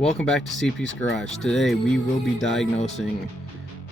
Welcome back to CP's Garage. Today we will be diagnosing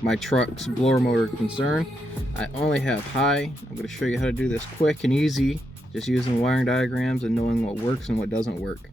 my truck's blower motor concern. I only have high. I'm going to show you how to do this quick and easy, just using wiring diagrams and knowing what works and what doesn't work.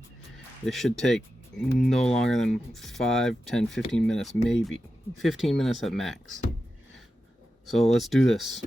This should take no longer than 5, 10, 15 minutes, maybe 15 minutes at max. So let's do this.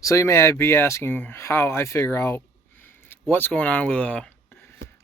So you may be asking how I figure out what's going on with a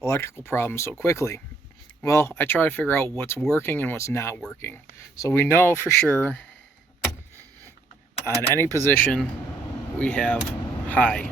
electrical problem so quickly. Well, I try to figure out what's working and what's not working. So we know for sure on any position we have high.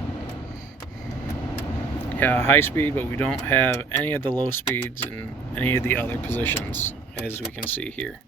Yeah, high speed, but we don't have any of the low speeds in any of the other positions, as we can see here.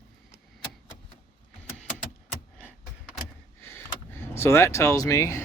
So that tells me,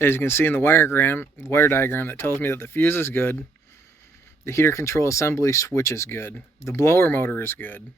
as you can see in the wire diagram, that tells me that the fuse is good, the heater control assembly switch is good, the blower motor is good,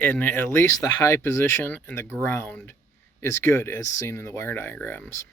and at least the high position and the ground is good, as seen in the wire diagrams.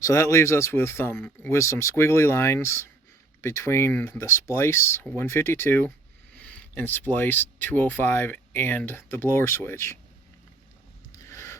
So that leaves us with some squiggly lines between the splice 152 and splice 205 and the blower switch.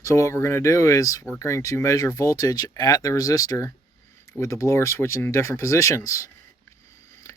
So what we're going to do is we're going to measure voltage at the resistor with the blower switch in different positions.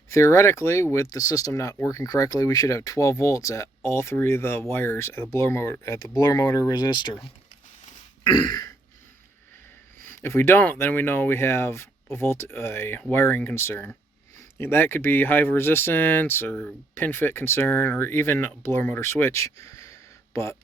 Theoretically, with the system not working correctly, we should have 12 volts at all three of the wires at the blower motor resistor. If we don't, then we know we have a wiring concern. That could be high resistance or pin fit concern or even a blower motor switch. But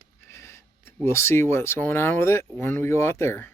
we'll see what's going on with it when we go out there.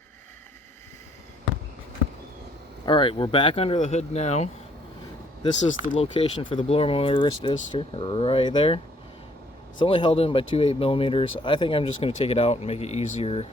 Alright, we're back under the hood now. This is the location for the blower motor resistor, right there. It's only held in by 2 8mm. I think I'm just going to take it out and make it easier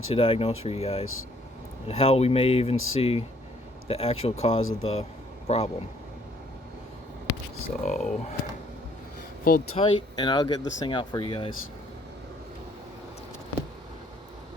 to diagnose for you guys. And hell, we may even see the actual cause of the problem. So hold tight and I'll get this thing out for you guys.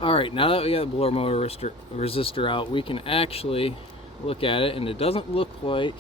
Alright, now that we got the blower motor resistor out, we can actually look at it, and it doesn't look like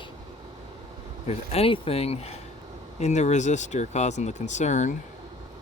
there's anything in the resistor causing the concern.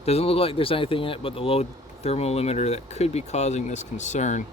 Doesn't look like there's anything in it but the low thermal limiter that could be causing this concern.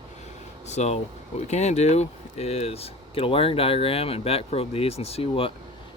So what we can do is get a wiring diagram and back probe these and see what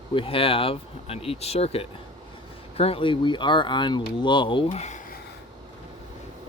we have on each circuit. Currently we are on low,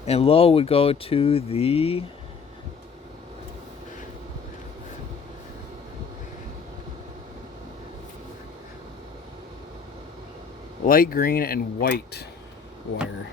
and low would go to the light green and white wire.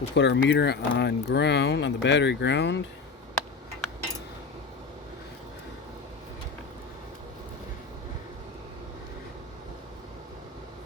We'll put our meter on ground, on the battery ground.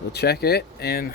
We'll check it, and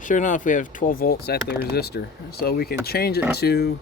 sure enough, we have 12 volts at the resistor. So we can change it to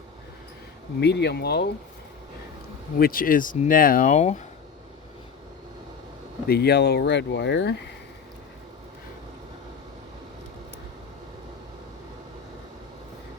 medium low, which is now the yellow red wire.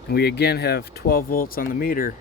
And we again have 12 volts on the meter.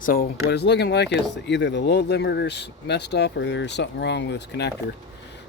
So what it's looking like is either the load limiter's messed up or there's something wrong with this connector.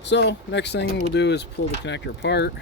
So next thing we'll do is pull the connector apart.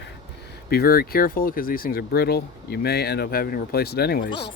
Be very careful because these things are brittle. You may end up having to replace it anyways.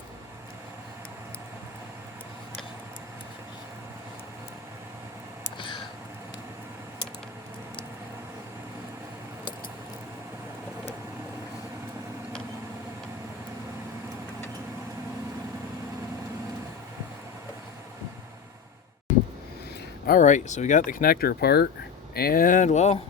Alright, so we got the connector apart, and well,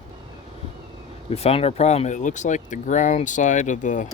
we found our problem. It looks like the ground side of the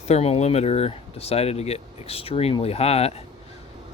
thermal limiter decided to get extremely hot.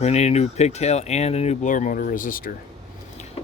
We need a new pigtail and a new blower motor resistor.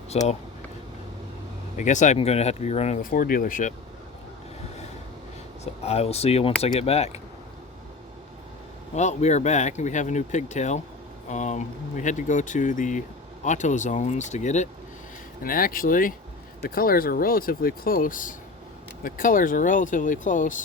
So I guess I'm going to have to be running the Ford dealership. So I will see you once I get back. Well, we are back and we have a new pigtail. We had to go to the auto zones to get it, and actually the colors are relatively close.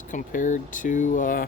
Compared to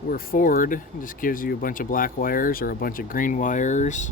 where Ford just gives you a bunch of black wires or a bunch of green wires.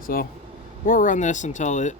So or run this until it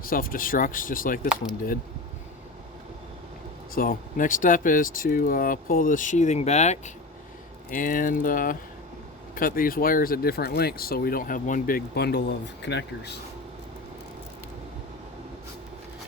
self-destructs just like this one did. So next step is to pull the sheathing back and cut these wires at different lengths so we don't have one big bundle of connectors.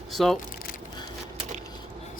So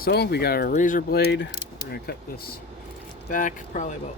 we got our razor blade. We're going to cut this back probably about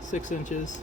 6 inches.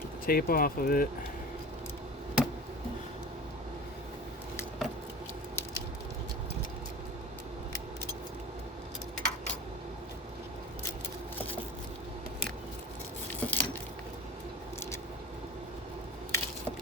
Get the tape off of it.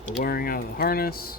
The wiring out of the harness.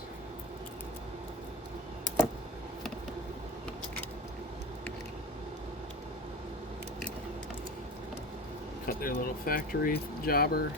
Cut their little factory jobber.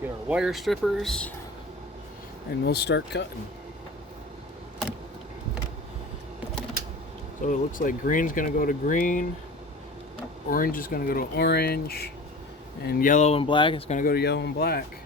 Get our wire strippers and we'll start cutting. So it looks like green's gonna go to green, orange is gonna go to orange, and yellow and black is gonna go to yellow and black.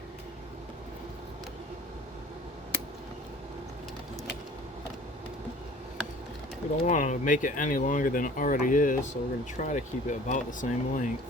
We don't want to make it any longer than it already is, so we're going to try to keep it about the same length.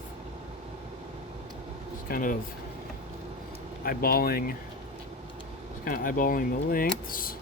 Just kind of eyeballing the lengths.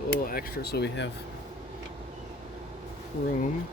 A little extra so we have room.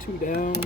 Two down.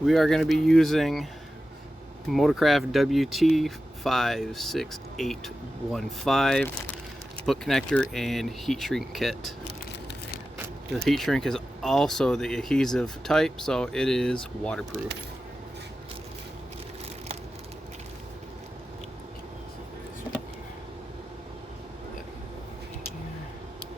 We are going to be using Motorcraft WPT114 foot connector and heat shrink kit. The heat shrink is also the adhesive type, so it is waterproof.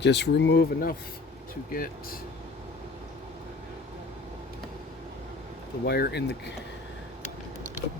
Just remove enough to get the wire in the...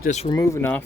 Just remove enough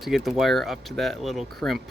to get the wire up to that little crimp.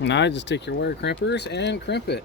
Now I just take your wire crimpers and crimp it.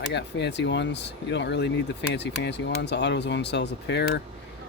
I got fancy ones. You don't really need the fancy ones. AutoZone sells a pair.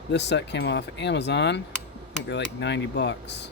This set came off Amazon. I think they're like 90 bucks.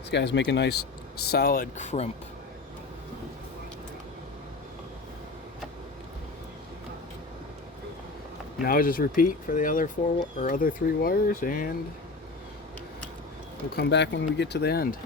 These guys make a nice solid crimp. Now I just repeat for the other three wires, and we'll come back when we get to the end.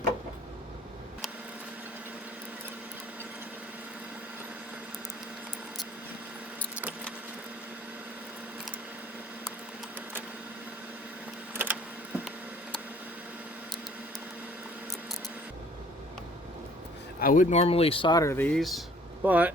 I would normally solder these, but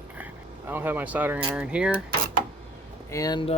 I don't have my soldering iron here. And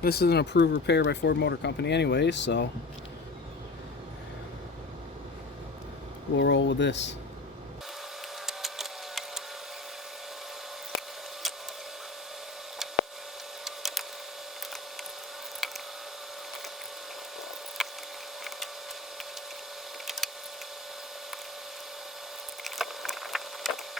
this is an approved repair by Ford Motor Company anyways, so we'll roll with this.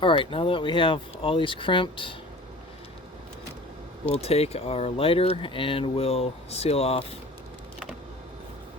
Alright, now that we have all these crimped, we'll take our lighter and we'll seal off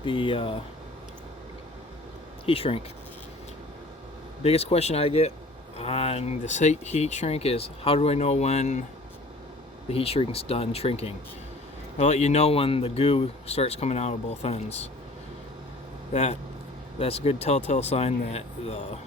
the heat shrink. Biggest question I get on this heat shrink is, how do I know when the heat shrink's done shrinking? I'll let you know when the goo starts coming out of both ends. That's a good telltale sign that the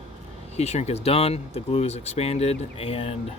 heat shrink is done, the glue is expanded, and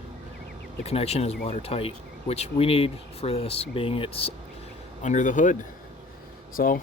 the connection is watertight, which we need for this, being it's under the hood. So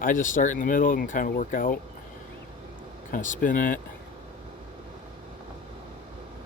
I just start in the middle and kind of work out, kind of spin it,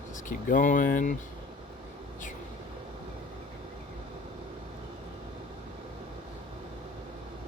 just keep going.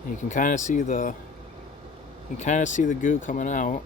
You can kind of see the goo coming out.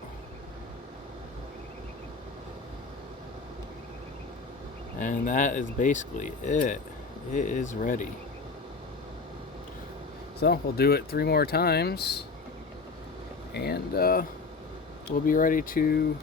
And that is basically it. It is ready. So we'll do it 3 more times, and we'll be ready to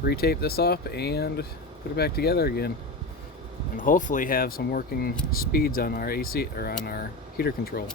retape this up and put it back together again, and hopefully have some working speeds on our AC or on our heater control.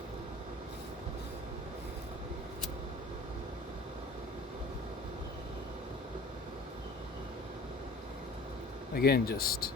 Again, just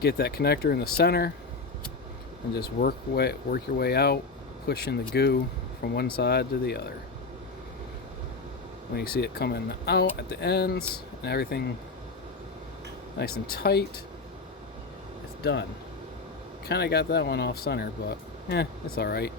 get that connector in the center and just work your way out, pushing the goo from one side to the other. When you see it coming out at the ends and everything nice and tight, it's done. Kind of got that one off center, but it's alright.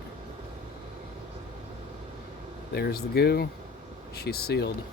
There's the goo. She's sealed.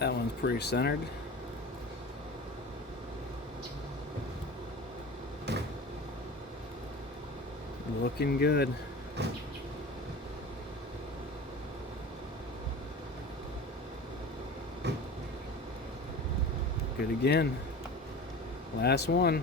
That one's pretty centered. Looking good. Good again. Last one.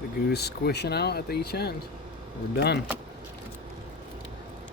The goo's squishing out at each end. We're done.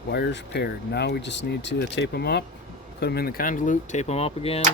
Wires repaired. Now we just need to tape them up, put them in the conduit loop, tape them up again,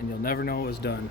and you'll never know it was done.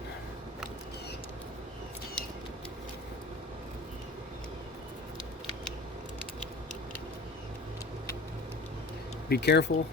Be careful.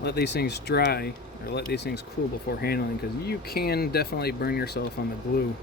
Let these things dry, or let these things cool before handling, because you can definitely burn yourself on the glue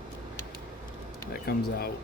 that comes out.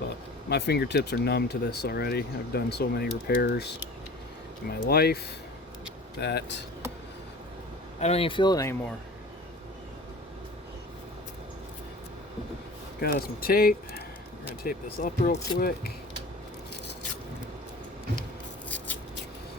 But my fingertips are numb to this already. I've done so many repairs in my life that I don't even feel it anymore. Got some tape. We're gonna tape this up real quick.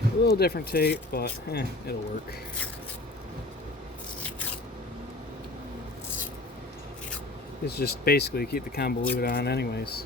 A little different tape, but it'll work. It's just basically keep the convolute on anyways.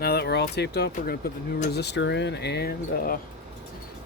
Now that we're all taped up, we're going to put the new resistor in and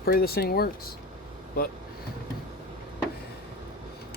pray this thing works. But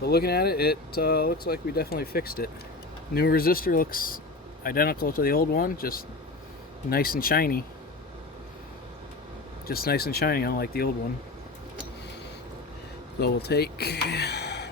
looking at it, it looks like we definitely fixed it. New resistor looks identical to the old one, just nice and shiny. Just nice and shiny, unlike the old one. So we'll take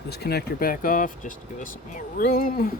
this connector back off just to give us some more room.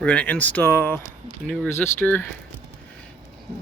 We're going to install the new resistor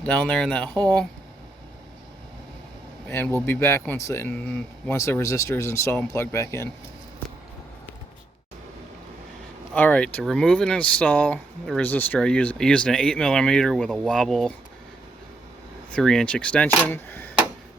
down there in that hole, and we'll be back once the resistor is installed and plugged back in. All right, to remove and install the resistor, I used an 8mm with a wobble 3-inch extension.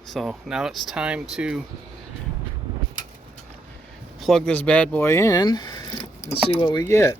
So now it's time to plug this bad boy in and see what we get.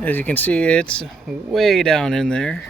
As you can see, it's way down in there.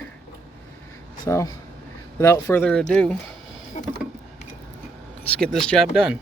So without further ado, let's get this job done.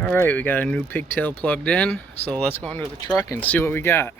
All right, we got a new pigtail plugged in, so let's go into the truck and see what we got.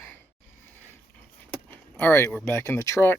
All right, we're back in the truck.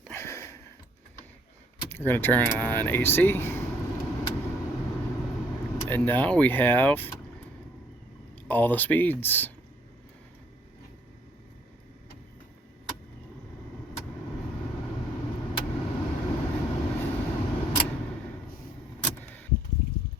We're going to turn on AC. And now we have all the speeds.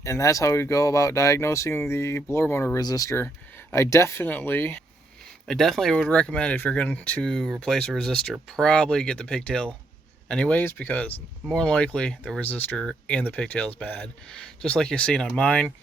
And that's how we go about diagnosing the blower motor resistor. I definitely would recommend, if you're going to replace a resistor, probably get the pigtail anyways, because more likely the resistor and the pigtail is bad. Just like you've seen on mine,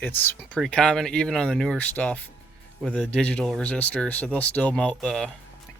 it's pretty common even on the newer stuff with a digital resistor, so they'll still melt the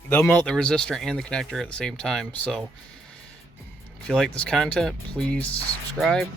resistor and the connector at the same time. So if you like this content, please subscribe.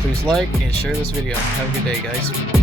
Please like and share this video. Have a good day, guys.